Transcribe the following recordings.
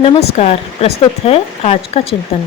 नमस्कार। प्रस्तुत है आज का चिंतन।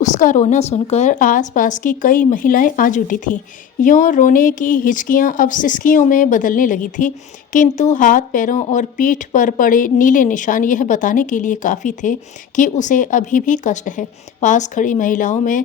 उसका रोना सुनकर आसपास की कई महिलाएं आज उठी थीं। यों रोने की हिचकियां अब सिसकियों में बदलने लगी थीं, किंतु हाथ पैरों और पीठ पर पड़े नीले निशान यह बताने के लिए काफ़ी थे कि उसे अभी भी कष्ट है। पास खड़ी महिलाओं में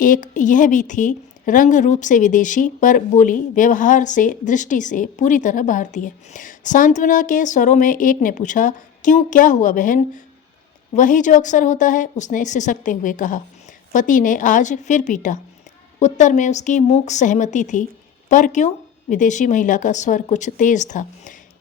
एक यह भी थी, रंग रूप से विदेशी पर बोली व्यवहार से दृष्टि से पूरी तरह भारतीय। सांत्वना के स्वरों में एक ने पूछा, क्यों, क्या हुआ बहन? वही जो अक्सर होता है, उसने सिसकते हुए कहा। पति ने आज फिर पीटा। उत्तर में उसकी मूक सहमति थी। पर क्यों? विदेशी महिला का स्वर कुछ तेज था।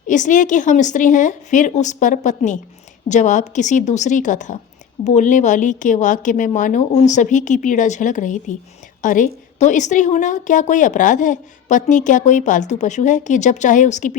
इसलिए कि हम स्त्री हैं। फिर उस पर पत्नी। जवाब किसी दूसरी का था। बोलने वाली के वाक्य में मानो उन सभी की पीड़ा झलक रही थी। अरे, तो स्त्री होना क्या कोई अपराध है? पत्नी क्या कोई पालतू पशु है कि जब चाहे उसकी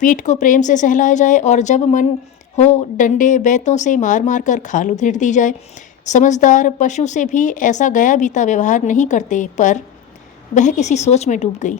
पीठ को प्रेम से सहलाया जाए और जब मन हो डंडे बैतों से मार मार कर खाल उधेड़ दी जाए? समझदार पशु से भी ऐसा गया बीता व्यवहार नहीं करते। पर वह किसी सोच में डूब गई।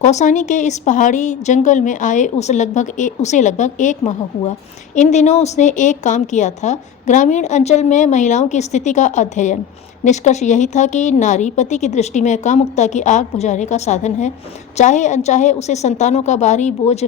कौसानी के इस पहाड़ी जंगल में आए उसे लगभग 1 माह हुआ। इन दिनों उसने एक काम किया था, ग्रामीण अंचल में महिलाओं की स्थिति का अध्ययन। निष्कर्ष यही था कि नारी पति की दृष्टि में कामुकता की आग बुझाने का साधन है। चाहे अनचाहे उसे संतानों का भारी बोझ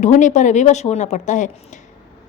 ढोने पर विवश होना पड़ता है।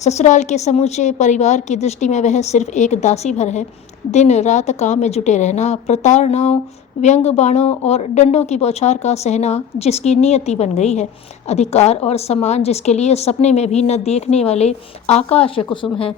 ससुराल के समूचे परिवार की दृष्टि में वह सिर्फ एक दासी भर है। दिन रात काम में जुटे रहना, प्रताड़नाओं, व्यंग बाणों और डंडों की बौछार का सहना जिसकी नियति बन गई है। अधिकार और सम्मान जिसके लिए सपने में भी न देखने वाले आकाश कुसुम है।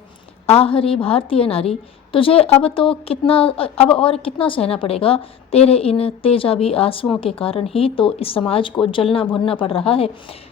आहरी भारतीय नारी, तुझे अब और कितना सहना पड़ेगा? तेरे इन तेजाबी आंसुओं के कारण ही तो इस समाज को जलना भुनना पड़ रहा है।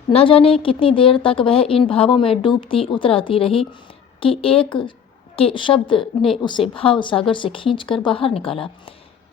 न जाने कितनी देर तक वह इन भावों में डूबती उतराती रही कि एक के शब्द ने उसे भाव सागर से खींचकर बाहर निकाला।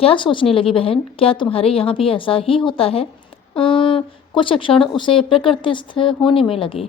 क्या सोचने लगी बहन? क्या तुम्हारे यहाँ भी ऐसा ही होता है? कुछ क्षण उसे प्रकृतिस्थ होने में लगे।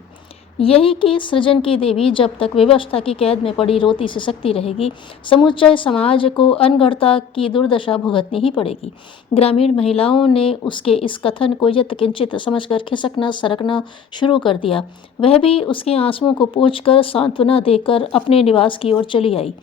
यही कि सृजन की देवी जब तक विवशता की कैद में पड़ी रोती सिसकती रहेगी, समुच्चय समाज को अनगढ़ता की दुर्दशा भुगतनी ही पड़ेगी। ग्रामीण महिलाओं ने उसके इस कथन को यत्किंचित समझकर खिसकना सरकना शुरू कर दिया। वह भी उसके आंसुओं को पोंछकर सांत्वना देकर अपने निवास की ओर चली आई।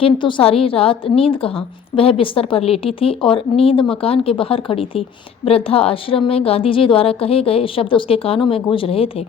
किंतु सारी रात नींद कहाँ? वह बिस्तर पर लेटी थी और नींद मकान के बाहर खड़ी थी। वृद्धा आश्रम में गांधी जी द्वारा कहे गए शब्द उसके कानों में गूंज रहे थे,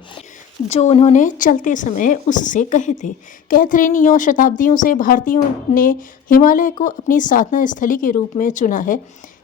जो उन्होंने चलते समय उससे कहे थे। कैथरीन, यों शताब्दियों से भारतीयों ने हिमालय को अपनी साधना स्थली के रूप में चुना है।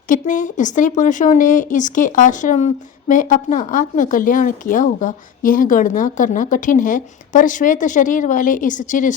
कितने स्त्री पुरुषों ने इसके आश्रम में अपना आत्मकल्याण किया होगा, यह गणना करना कठिन है। पर श्वेत शरीर वाले इस चिर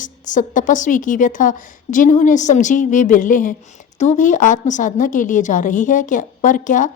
तपस्वी की व्यथा जिन्होंने समझी वे बिरले हैं। तू भी आत्म साधना के लिए जा रही है क्या? पर क्या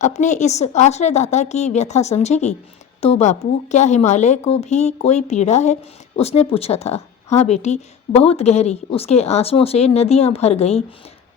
अपने इस आश्रयदाता की व्यथा समझेगी? तो बापू, क्या हिमालय को भी कोई पीड़ा है? उसने पूछा था। हाँ बेटी, बहुत गहरी। उसके आंसुओं से नदियाँ भर गईं।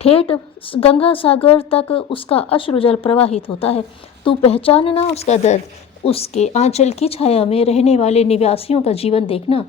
ठेठ गंगा सागर तक उसका अश्रुजल प्रवाहित होता है। तू पहचानना उसका दर्द, उसके आंचल की छाया में रहने वाले निवासियों का जीवन देखना।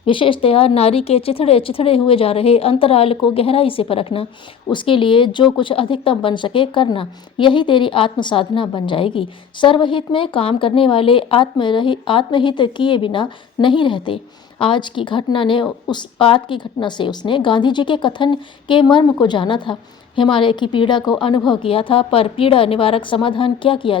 विशेषतया नारी के चिथड़े चिथड़े हुए जा रहे अंतराल को गहराई से परखना। उसके लिए जो कुछ अधिकतम बन सके करना, यही तेरी आत्म साधना बन जाएगी। सर्वहित में काम करने वाले आत्महित किए बिना नहीं रहते। आज की घटना से उसने गांधी जी के कथन के मर्म को जाना था। हिमालय की पीड़ा को अनुभव किया था। पर पीड़ा निवारक समाधान क्या किया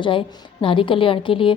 जाए नारी कल्याण के लिए?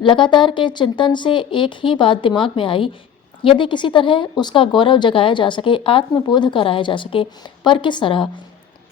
लगातार के चिंतन से एक ही बात दिमाग में आई, यदि किसी तरह उसका गौरव जगाया जा सके, आत्मबोध कराया जा सके, पर किस तरह?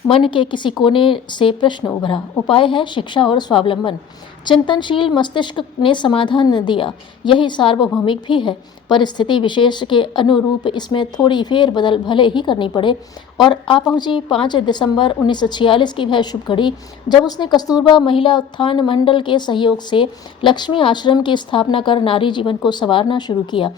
मन के किसी कोने से प्रश्न उभरा। उपाय है शिक्षा और स्वावलंबन। चिंतनशील मस्तिष्क ने समाधान दिया, यही सार्वभौमिक भी है। परिस्थिति विशेष के अनुरूप इसमें थोड़ी फेरबदल भले ही करनी पड़े। और आ पहुंची 5 दिसंबर 1946 की वह शुभ घड़ी, जब उसने कस्तूरबा महिला उत्थान मंडल के सहयोग से लक्ष्मी आश्रम की स्थापना कर नारी जीवन को संवारना शुरू किया।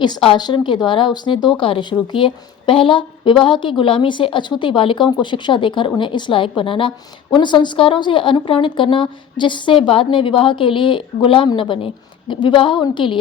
इस आश्रम के द्वारा उसने 2 कार्य शुरू किए। पहला, विवाह की गुलामी से अछूती बालिकाओं को शिक्षा देकर उन्हें इस लायक बनाना, उन संस्कारों से अनुप्राणित करना जिससे बाद में विवाह उनके लिए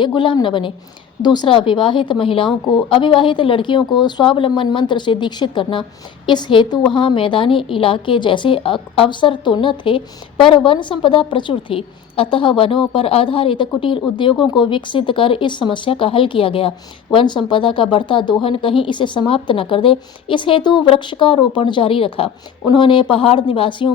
गुलाम न बने। दूसरा, विवाहित महिलाओं को, अविवाहित लड़कियों को स्वावलंबन मंत्र से दीक्षित करना। इस हेतु वहाँ मैदानी इलाके जैसे अवसर तो न थे, पर वन संपदा प्रचुर थी। अतः वनों पर आधारित कुटीर उद्योगों को विकसित कर इस समस्या का हल किया गया। वन संपदा का बढ़ता दोहन कहीं इसे समाप्त न कर दे, इस हेतु वृक्ष का रोपण जारी रखा। उन्होंने पहाड़ निवासियों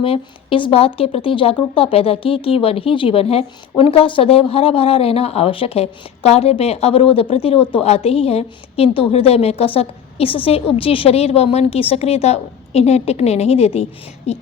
में इस बात के प्रति जागरूकता पैदा की कि वन ही जीवन है, उनका सदैव हरा भरा रहना आवश्यक है। कार्य में अवरोध प्रतिरोध तो आते ही हैं, किंतु हृदय में कसक, इससे उपजी शरीर व मन की सक्रियता इन्हें टिकने नहीं देती।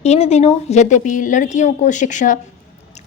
इन दिनों यद्यपि लड़कियों को शिक्षा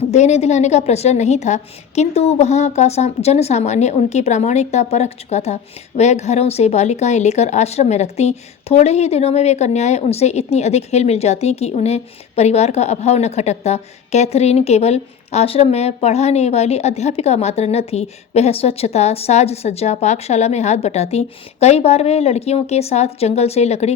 देने दिलाने का प्रचलन नहीं था, किंतु वहाँ का जन सामान्य उनकी प्रामाणिकता परख चुका था। वह घरों से बालिकाएं लेकर आश्रम में रखती। थोड़े ही दिनों में वे कन्याएं उनसे इतनी अधिक हिल मिल जाती कि उन्हें परिवार का अभाव न खटकता। कैथरीन केवल आश्रम में पढ़ाने वाली अध्यापिका मात्र न थी, वह स्वच्छता, साज सज्जा, पाकशाला में हाथ बटाती। कई बार वे लड़कियों के साथ जंगल से लकड़ी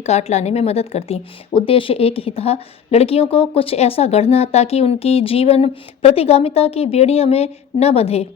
काट लाने में मदद करती। उद्देश्य एक ही था, लड़कियों को कुछ ऐसा गढ़ना ताकि उनकी जीवन प्रतिगामिता की बेड़ियों में न बंधे।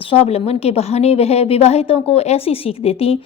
स्वावलंबन के बहाने वह विवाहितों को ऐसी सीख देती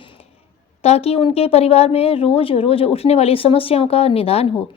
ताकि उनके परिवार में रोज रोज उठने वाली समस्याओं का निदान हो।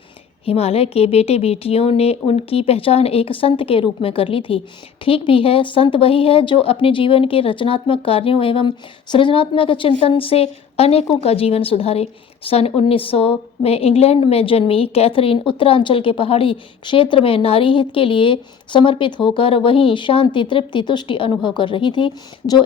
हिमालय के बेटे बेटियों ने उनकी पहचान एक संत के रूप में कर ली थी। ठीक भी है, संत वही है जो अपने जीवन के रचनात्मक कार्यों एवं सृजनात्मक चिंतन से अनेकों का जीवन सुधारे। सन 1900 में इंग्लैंड में जन्मी कैथरीन उत्तरांचल के पहाड़ी क्षेत्र में नारी हित के लिए समर्पित होकर वहीं शांति, तृप्ति, तुष्टि अनुभव कर रही थी, जो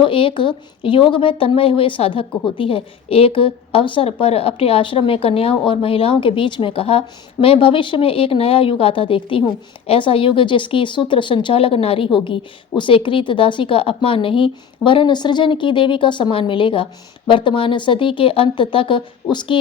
एक योग में तन्मय हुए साधक को होती है। एक अवसर पर अपने आश्रम में कन्याओं और महिलाओं के बीच में कहा, मैं भविष्य में एक नया युग आता देखती हूँ, ऐसा युग जिसकी सूत्र संचालक नारी होगी। उसे कृत दासी का अपमान नहीं, वरन सृजन की देवी का सम्मान मिलेगा। वर्तमान सदी के अंत तक उसकी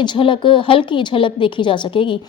हल्की झलक देखी जा सकेगी।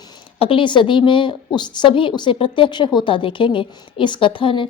अगली सदी में सभी उसे प्रत्यक्ष होता देखेंगे। इस कथन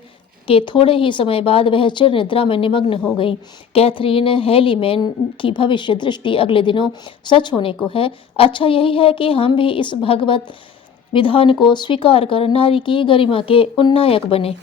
के थोड़े ही समय बाद वह चिर निद्रा में निमग्न हो गई। कैथरीन हेलीमैन की भविष्य दृष्टि अगले दिनों सच होने को है। अच्छा यही है कि हम भी इस भगवत विधान को स्वीकार कर नारी की गरिमा के उन्नायक बने।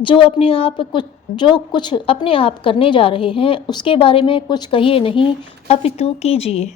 जो कुछ अपने आप करने जा रहे हैं उसके बारे में कुछ कहिए नहीं, अपितु कीजिए।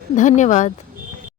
धन्यवाद।